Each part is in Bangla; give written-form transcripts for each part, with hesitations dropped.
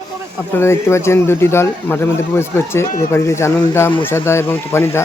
আপনারা দেখতে পাচ্ছেন দুটি দল মাঠের মধ্যে প্রবেশ করছে। রেফারি রয়েছে আনন্দা, মুসাদা এবং তুফানিদা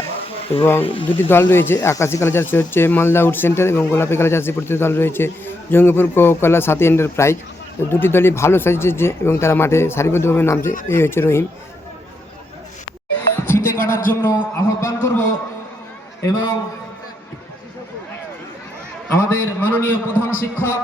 এবং দুটি দল রয়েছে। আকাশি কালার জার্সি হচ্ছে মালদা আউট সেন্টার এবং গোলাপি কালার জার্সি পরিচিত দল রয়েছে জঙ্গিপুর কোকলা সাথী এন্টারপ্রাইজ। তো দুটি দলই ভালো সাজিয়েছে এবং তারা মাঠে সারিবদ্ধভাবে নামছে। এই হচ্ছে রহিম। ফিতে কাটার জন্য আহ্বান করব এবং আমাদের মাননীয় প্রধান শিক্ষক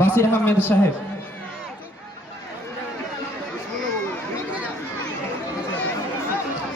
বাসির আহমেদ সাহেব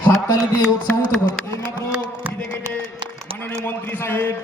হাততালি দিয়ে উৎসাহিত করুন। এইমাত্র ফিতে কেটে মাননীয় মন্ত্রী সাহেব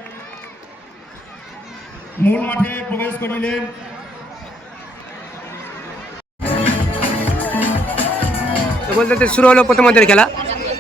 মূল মাঠে প্রবেশ করিলেন। বলতে শুরু হলো প্রথমার্ধের খেলা।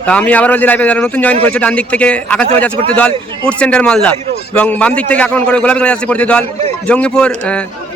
তা আমি আবার বলছি লাইভে যারা নতুন জয়েন করেছে, ডান দিক থেকে আকাশ কালার জার্সি পরিচিত দল উড সেন্টার মালদা এবং বাম দিক থেকে আক্রমণ করে গোলাপি কালার জার্সি পরিচিত দল জঙ্গিপুর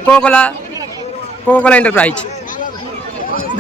কোকলা এন্টারপ্রাইজ।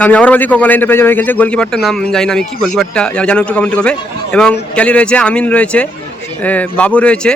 আমি আবার বলছি কোকলা এন্টারপ্রাইজের হয়ে খেলছে। গোলকিপারটার নাম জানি না আমি, কি গোলকিপারটা যারা জানো একটু কমেন্ট করবে। এবং ক্যালি রয়েছে, আমিন রয়েছে, বাবু রয়েছে,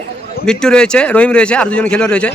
বিট্টু রয়েছে, রহিম রয়েছে, আর দুজন খেলোয়াড় রয়েছে।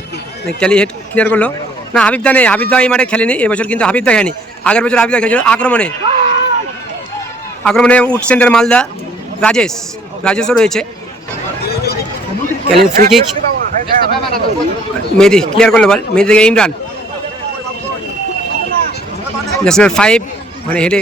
ক্যালি হেড ক্লিয়ার করলো না, হাবিবদা নেই, হাবিবদা এই মাঠে খেলেনি এবছর, কিন্তু হাবিবদা খেলেনি, আগের বছর হাবিবদা খেলেছিল। আক্রমণে উড সেন্টার মালদা রাজেশও রয়েছে। ক্যালির ফ্রি কিক, মেহেদি ক্লিয়ার করলো বল, মেহেদি থেকে ইমরান, ন্যাশনাল 5 মানে হেডে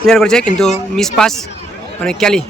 ক্লিয়ার করেছে কিন্তু মিস পাস, মানে ক্যালি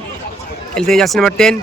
থেকে যাচ্ছে নাম্বার 10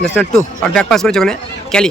ন্যাশনাল 2 আর ব্যাক পাস করেছে ওখানে ক্যালি।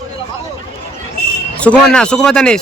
সুকুমার দা নেই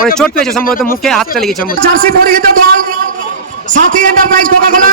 মানে চোট পেয়েছে সম্ভবত, মুখে হাতটা লেগেছে সম্ভবত। জার্সি পরিহিত দল সাথী এন্টারপ্রাইজ কোকাকোলা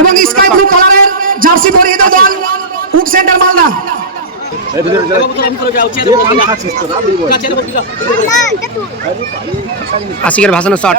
এবং স্কাই ব্লু কালারের জার্সি পরিহিত দল উড সেন্টার মালদা। আশিকের ভাসানো শট,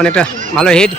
অনেকটা ভালো হেড।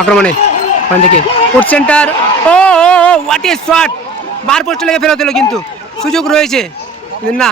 আক্রমণে ওখান থেকে Wood centre, oh what a shot, bar পোস্টে লেগে ফেরত দিল, কিন্তু সুযোগ রয়েছে না,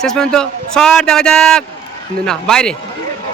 শেষ পর্যন্ত শট দেখা যাক, কিন্তু না, বাইরে।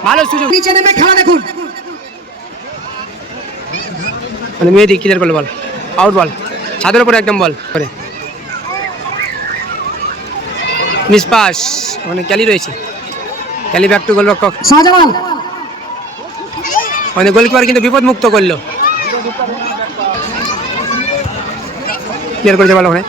ভালো সুযোগ, নিচে নেমে খেলা দেখুন। মানে মেহেদি ক্লিয়ার করলো বল, আউট বল, ছাদের উপরে একদম বল করে মিস পাস, ওখানে ক্যালি রয়েছে, ক্যালি ব্যাক টু গোলরক্ষক শাহজালাল, মানে গোলকিপার কিন্তু বিপদ মুক্ত করলো, ক্লিয়ার করেছে বল ওখানে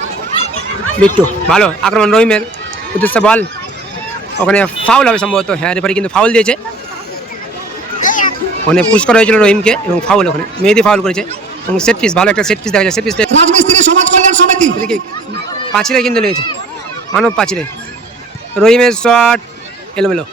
বিট্টু। ভালো আক্রমণ রহিমের উদ্দেশ্যে বল, ওখানে ফাউল হবে সম্ভবত, হ্যাঁ রেফারি কিন্তু ফাউল দিয়েছে, ওখানে পুশ করা হয়েছিল রহিমকে এবং ফাউল, ওখানে মেহেদি ফাউল করেছে এবং সেট পিস, ভালো একটা সেট পিস দেখা যায়। সেট পিস রাজমিস্ত্রি সমাজ কল্যাণ সমিতি পাঁচিরে কিন্তু লেগেছে, মানব পাঁচিরে। রহিমের শট এলোমেলো,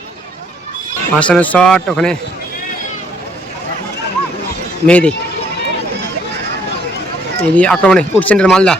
হাসানের শট, ওখানে মেহেদি আক্রমণে উড সেন্টার মালদা।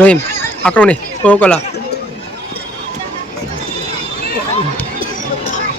রহিম আক্রমণে কোকলা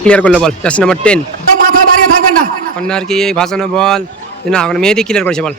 ক্লিয়ার করলো বল, জার্সি নাম্বার 10 মাথা বাড়িয়ে থাকবেন না, কর্নার কি ভাসানো বল না, ওখানে মেহেদি ক্লিয়ার করেছে বল,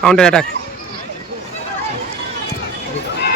কাউন্টার অ্যাটাক।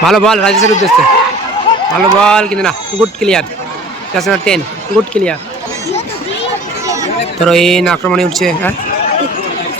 ভালো বল রাজেশের উদ্দেশ্যে, ভালো বল কিন্তু না, good clear, jersey number 10 good clear. তো রহিম আক্রমণে উঠছে, হ্যাঁ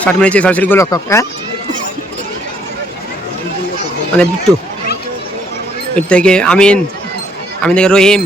শট মেরেছে সরাসরি গোলরক্ষক, হ্যাঁ মানে বিট্টু, এর থেকে আমিন থেকে রহিম,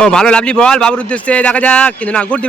ও ভালো লাভলি বল বাবুর উদ্দেশ্যে দেখা যাক, কিন্তু না, গুড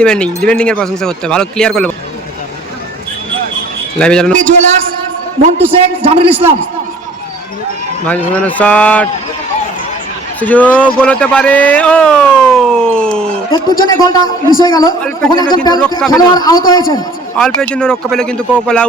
ডিফেন্ডিং এর প্রশংসা করতে, ভালো ক্লিয়ার করলো। লাইভে জানানো জুয়েলার্স মন্টু শেখ, জামিরুল ইসলাম, শট, সুযোগ গোল হতে পারে, ও একটুর জন্য গোলটা মিস হয়ে গেল, ওখানে একজন খেলোয়াড় আহত হয়েছেন, অল্পের জন্য রক্ষা পেল, কিন্তু কোকলা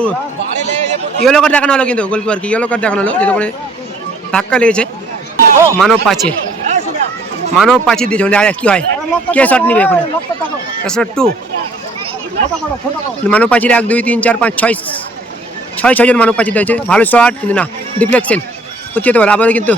ইয়েলো কার্ড দেখানো হলো, কিন্তু গোলকিপার কি ইয়েলো কার্ড দেখানো হলো, যেটা করে ধাক্কা লেগেছে। মানব পাঁচির দিয়েছে, কি হয়, কে শট নিবে এখানে, 2 মানব পাঁচির 1 2 3 4 5 6 জন মানব পাঁচির দিয়েছে। ভালো শট কিন্তু না, ডিফ্লেকশন হচ্ছে তো, আবারও কিন্তু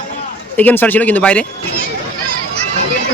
এগেন শট ছিল কিন্তু বাইরে।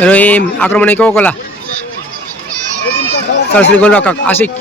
রহিম আক্রমণে কোকলা, সরাসরি গোলরক্ষক আশিক,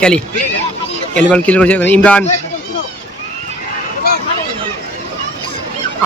ক্যালি বল ক্লিয়ার করেছে, ইমরান,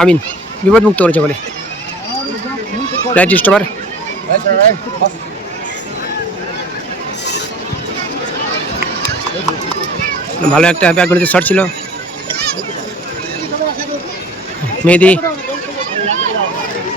আমিন বিপদমুক্ত করেছে বলে, রাইট স্টপার। ভালো একটা ব্যাক গলিতে শট ছিল। মেহেদি,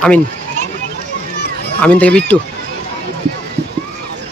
আমিন, আমিন থেকে বিট্টু,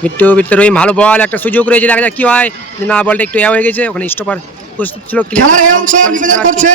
বিট্টু বিট্টু রহিম, ভালো বল, একটা সুযোগ রয়েছে, দেখা যাক কি হয়। না, বলটা একটু হয়ে গেছে, ওখানে স্টপার প্রস্তুত ছিল। খেলার এই অংশ নিবেদন করছে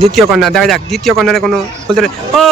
দ্বিতীয় কর্নার, দেখা যাক দ্বিতীয় কর্নারে কোনো বলতে ও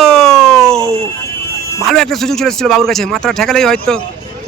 ভালো একটা সুযোগ চলে এসেছিল বাবুর কাছে, মাত্রা ঠেকালেই হয়তো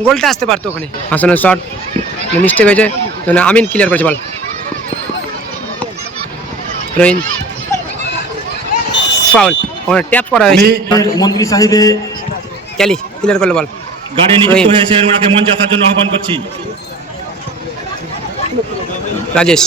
গোলটা আসতে পারতো ওখানে। হাসানের শট মিস্টেক হয়েছে, আমিন ক্লিয়ার করেছে বল। রহিম ফাউল, ওখানে ট্যাপ করা হয়েছে। মন্ত্রী সাহেবে ক্যালি ক্লিয়ার করলো বল। গাড়ি নিযুক্ত হয়েছেন, ওনাকে মঞ্চে আসার জন্য আহ্বান করছি। রাজেশ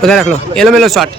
কোথায় রাখলো, এলোমেলো শট।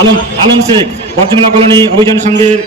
আলম আলম শেখ, পশ্চিমলা কলোনি অভিযান সংঘের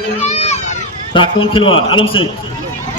প্রাক্তন খেলোয়াড় আলম শেখ।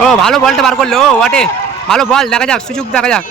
ও ভালো বলটা বার করলো, ও ওয়াটে ভালো বল, দেখা যাক সুযোগ, দেখা যাক।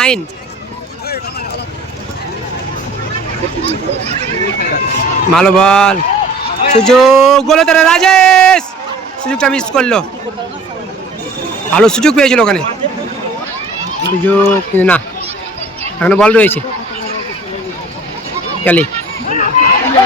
9 ভালো বল, সুযোগ, গোল তারা রাজেশ, সুযোগটা মিস করলো। ভালো সুযোগ পেয়েছিল ওখানে, সুযোগ কিন্তু না, এখনো বল রয়েছে। ক্যালি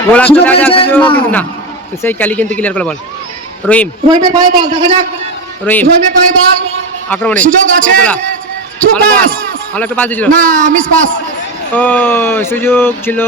গোল আসতে, দেখা যাক সুযোগ কিন্তু না, সেই ক্যালি কিন্তু ক্লিয়ার করলো বল। রহিম, রহিমের পায়ে বল, দেখা যাক রহিম রহিমের পায়ে বল, আক্রমণে সুযোগ আছে, থ্রু ভালো পাস, ভালো একটা পাস দিয়েছিল। না মিস পাস। ও সুযোগ ছিল,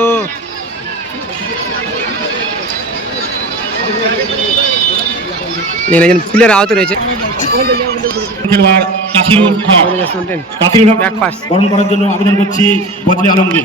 একজন প্লেয়ার আহত রয়েছে। খেলোয়াড় কাসিরুল হক, কাসিরুল হক ব্যাক পাস, বরণ করার জন্য আবেদন করছি বদলে আলমকে।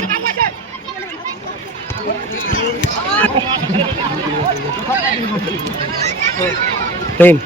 রহিম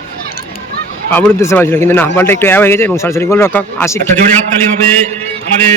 বাবুর উদ্দেশ্যে বাজলো কিন্তু না, বলটা একটু হয়ে গেছে এবং সরাসরি গোল রক্ষক আশিক। একটা জোরে হাততালি হবে আমাদের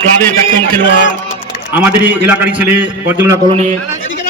ক্লাবের প্রাক্তন খেলোয়াড়, আমাদেরই এলাকারই ছেলে, পশ্চিমলা কলোনি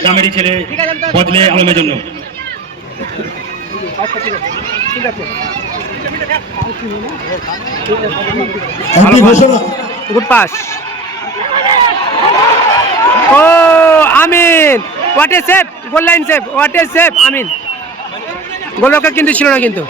গ্রামেরই ছেলে বদলে আলমের জন্য। Good pass, oh Amin, what a save, goal line save, what a save Amin. গোলরক্ষক কিন্তু ছিল না, কিন্তু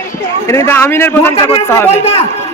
এটা কিন্তু আমিনের প্রশংসা করতে হবে,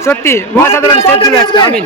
সত্যি অসাধারণ সেভ ছিল একটা আমিন।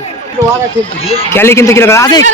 ক্যালি কিন্তু কি লাগে আশিক,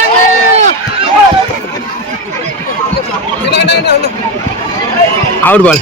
আউট বল।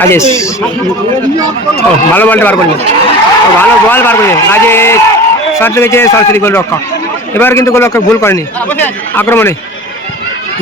রাজেশ, ও ভালো বলটা বার করলো, ভালো বল বার করছে রাজেশ, শট লেগেছে, সরাসরি গোল রক্ষক। এবার কিন্তু গোল রক্ষক ভুল করেনি, আক্রমণে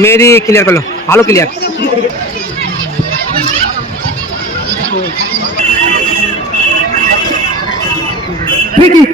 মেহেদি ক্লিয়ার করলো, ভালো ক্লিয়ার। ফ্রি কিক,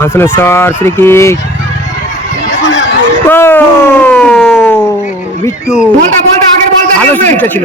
হাসানের শট, ফ্রি কিক, ও বিট্টু, বলটা আগের বলটা ভালো সুযোগটা ছিল,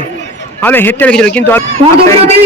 ভালো হেডটা রেখেছিল, কিন্তু অর্ধবিরতি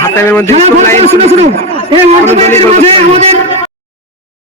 হাফ টাইমের মধ্যে শুরু শুরু এই অর্ধবিরতির মাঝে আমাদের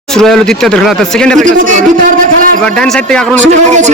শুরু হলো দ্বিতীয় খেলা, অর্থাৎ সেকেন্ড হাফে শুরু হলো। খেলা এবার ডান সাইড থেকে আক্রমণ শুরু হচ্ছে হয়ে গেছে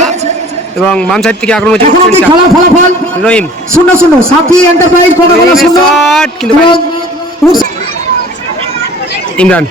এবং বাম সাইড থেকে আক্রমণ হচ্ছে এখন অবধি খেলার ফলাফল রহিম, 0-0, সাথী এন্টারপ্রাইজ কোকাকোলা 0 শট কিন্তু এবং ইমরান,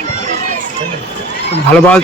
ভালো বল,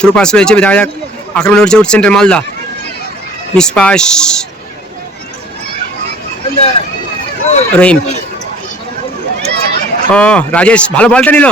থ্রু পাস রয়েছে, দেখা যাক আক্রমণ হচ্ছে Wood centre Malda, miss pass Rahim, oh Rajesh ভালো বলটা নিল,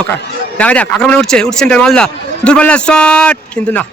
দেখা যাক আক্রমণে উঠছে উড সেন্টার মালদা, দুর্বল শট কিন্তু না,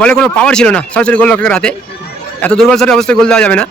বলে কোনো পাওয়ার ছিল না, সরাসরি গোল রক্ষকের হাতে। এত দুর্বল শটের অবস্থায় গোল দেওয়া যাবে না,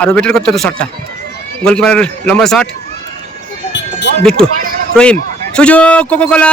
আরও বেটার করতে হতো শটটা। গোলকিপারের লম্বা শট, বিট্টু, রহিম, সুযোগ, কোকাকোলা,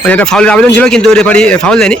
মানে একটা ফাউলের আবেদন ছিল কিন্তু রেফারি ফাউল দেয়নি।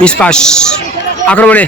মিস পাস, আক্রমণে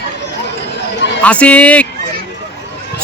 আশিক,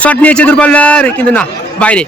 শট নিয়েছে দূরপাল্লার কিন্তু না, বাইরে।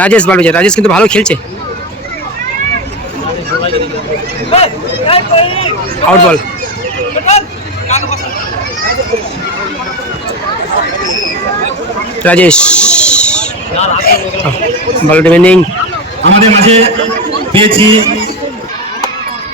রাজেশ ভালো, রাজেশ কিন্তু ভালো খেলছে, আউট বল। রাজেশ ভালো ডিফেন্ডিং, আমাদের মাঝে পেয়েছি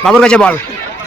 বাবুর কাছে বল,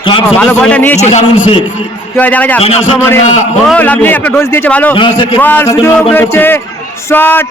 ক্লাব ভালো বলটা সদস্য নিয়েছে, মাজারুল শেখ। কি হয় দেখা যাক। আক্রমণে ও লাভলি একটা ডোজ দিয়েছে, ভালো বল, সুযোগ রয়েছে, শট,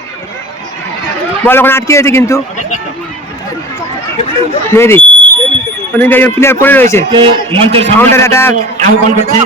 বল ওখানে আটকে গেছে কিন্তু মেহেদি, একজন প্লেয়ার পড়ে রয়েছে, মঞ্চের কাউন্টার অ্যাটাক, আহ্বান করছি।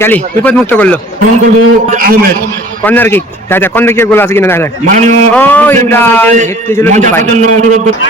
ক্যালি বিপদ মুক্ত করলো। গ্রহণ করবো আহমেদ। কর্নার কিক, দেখা যাক কর্নার কিক গোল আছে কিনা দেখা যাক। মাননীয় ও, ইমরান হেঁটে চলে মঞ্চে আসার জন্য অনুরোধ করছি।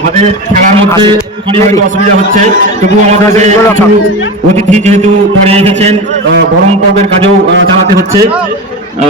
আমাদের খেলার মধ্যে একটুখানি হয়তো অসুবিধা হচ্ছে, তবুও আমাদের কিছু অতিথি যেহেতু পরে এসেছেন, বরণ পর্বের কাজেও চালাতে হচ্ছে।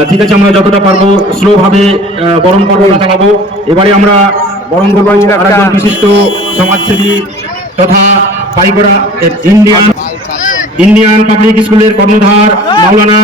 ঠিক আছে, আমরা যতটা পারবো স্লো ভাবে বরণ পর্বটা চালাবো। এবারে আমরা বরণ করবো আরেকজন বিশিষ্ট সমাজসেবী তথা পাইগড়া ইন্ডিয়ান পাবলিক স্কুলের কর্ণধার মাওলানা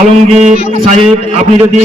আলমগীর সাহেব। আপনি যদি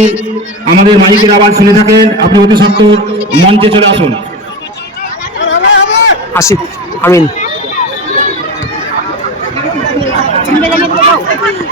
আমাদের মাইকের আওয়াজ শুনে থাকেন, আপনি অতি সত্বর মঞ্চে চলে আসুন। আসিফ আমিন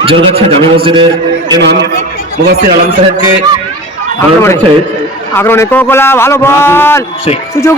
জলগাছা জামে মসজিদের ইমাম মুফাসসির আলম সাহেবকে আক্রমণে কোকোলা, ভালো বল, সুযোগ,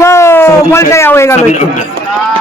বলটাই হয়ে গেল।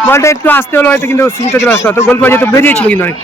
বলটা একটু আসতে হলো হয়তো, কিন্তু সিনটা চলে আসতে হতো। গোল পাওয়া যেত, বেরিয়েছিল কিন্তু অনেক।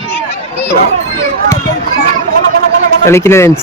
তাহলে ক্লিয়ারেন্স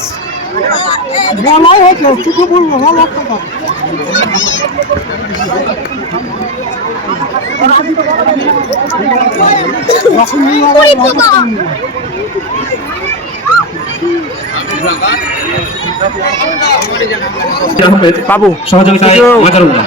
বাবু, সহযোগিতায় মাজারুল্লাহ।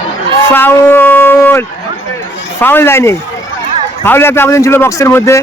ফাউল, ফাউল লাইনে ফাউল একটা আবেদন ছিল বক্সের মধ্যে।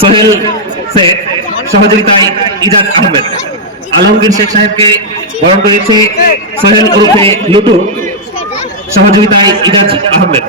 সোহেল শেখ সহযোগিতায় ইজাজ আহমেদ। আলমগীর শেখ সাহেবকে বরণ করেছে সোহেল ওরফে লুটু, সহযোগিতায় ইজাজ আহমেদ।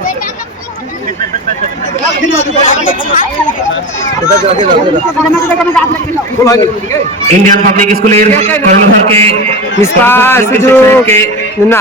ইন্ডিয়ান পাবলিক স্কুলের কর্ণধারকে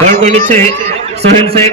বরণ করে নিচ্ছে সোহেল শেখ,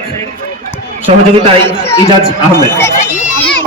সহযোগিতায় ইজাজ আহমেদ।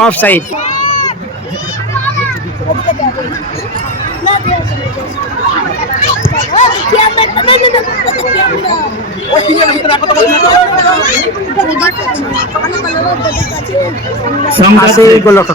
অফসাইড।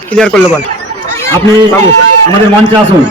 ক্লিয়ার করলো বল। আপনি আমাদের মঞ্চে আসুন।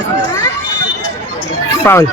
ফাউল।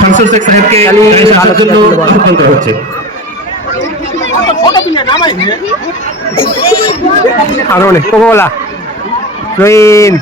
শামসুল শেখ সাহেবকে আসার জন্য আহ্বান করা হচ্ছে। আরো অনেক কোকোলা, রহিম,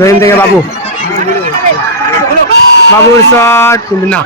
রহিম থেকে বাবু, বাবুর শট কিন্তু না,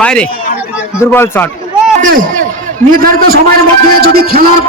বাইরে, দুর্বল শট। নির্ধারিত সময়ের মধ্যে যদি খেলার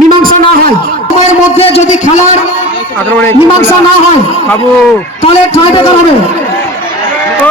মীমাংসা না হয়, সময়ের মধ্যে যদি খেলার আক্রমণে মীমাংসা না হয় বাবু, তাহলে ট্রাইব্রেকার হবে। ও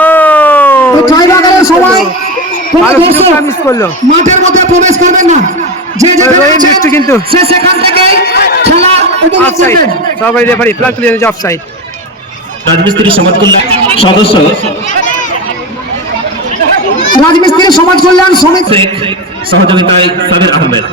ট্রাইব্রেকারের সময় কোনো ভালো দর্শক সুযোগটা মিস করলো। মাঠের মধ্যে প্রবেশ করবেন না। যে যেখানে রহিম আছেন, দৃষ্টি কিন্তু সে সেখান থেকে খেলা উপভোগ অফসাইড। করবেন। সহকারী রেফারি ফ্ল্যাগ তুলে দিয়েছে অফসাইড। রাজমিস্ত্রি সমাজ কল্যাণ সদস্য রাজমিস্ত্রি সমাজ কল্যাণ সমিতি শেখ, সহযোগিতায় সাবির আহমেদ।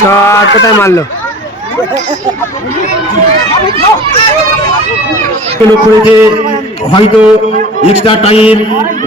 শট কোথায় মারলো? লক্ষ্য রেখে হয়তো এক্সট্রা টাইম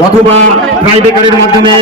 অথবা ট্রাইব্রেকারের মাধ্যমে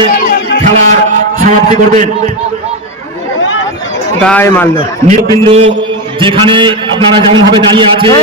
খেলার সমাপ্তি করবেন। গায়ে মারলো। নিরবিন্দু যেখানে আপনারা যেমন ভাবে দাঁড়িয়ে আছেন,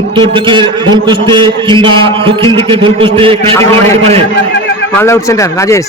উত্তর দিকের গোল পোস্টে কিংবা দক্ষিণ দিকের গোল পোস্টে ট্রাইব্রেকার হতে পারে। Malda out centre Rajesh.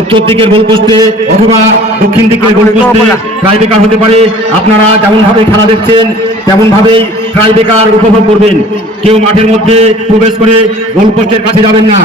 উত্তর দিকের গোল পোস্টে অথবা দক্ষিণ দিকের গোল পোস্টে ট্রাইব্রেকার হতে পারে। আপনারা যেমন ভাবে খেলা দেখছেন তেমন ভাবেই ট্রাইব্রেকার উপভোগ করবেন। কেউ মাঠের মধ্যে প্রবেশ করে গোল পোস্টের কাছে যাবেন না।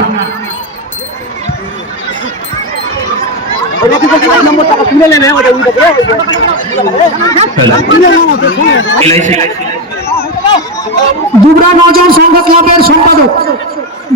দুবরা নজন সংঘ ক্লাবের সম্পাদক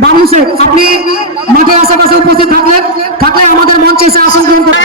বাবু শেখ, আপনি মাঠের আশেপাশে উপস্থিত থাকলে আমাদের মঞ্চে এসে আসন গ্রহণ করুন।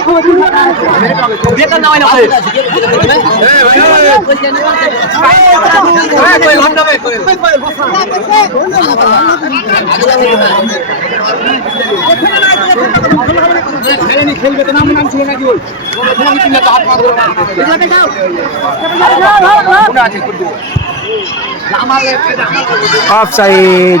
অফসাইড।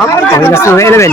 11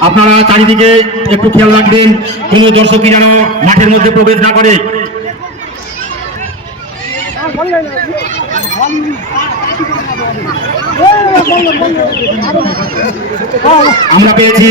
আপনারা চারিদিকে একটু খেয়াল রাখবেন, কোনো দর্শকই যেন মাঠের মধ্যে প্রবেশ না করে। আমরা পেয়েছি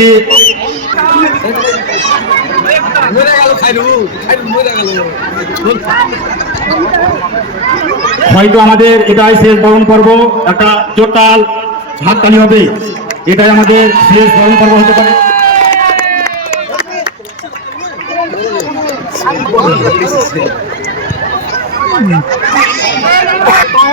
হয়তো আমাদের এটাই শেষ বরণ পর্ব, একটা জোরতাল হাততালি হবে, এটাই আমাদের শেষ বরণ পর্ব হতে পারে।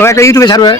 ও একটা ইউটিউবে ছাড়বে।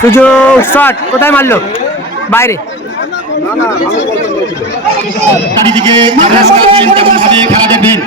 সুযোগ শট কোথায় মারলো? বাইরে। চারিদিকে কেমন ভাবে খেলা দেখবেন।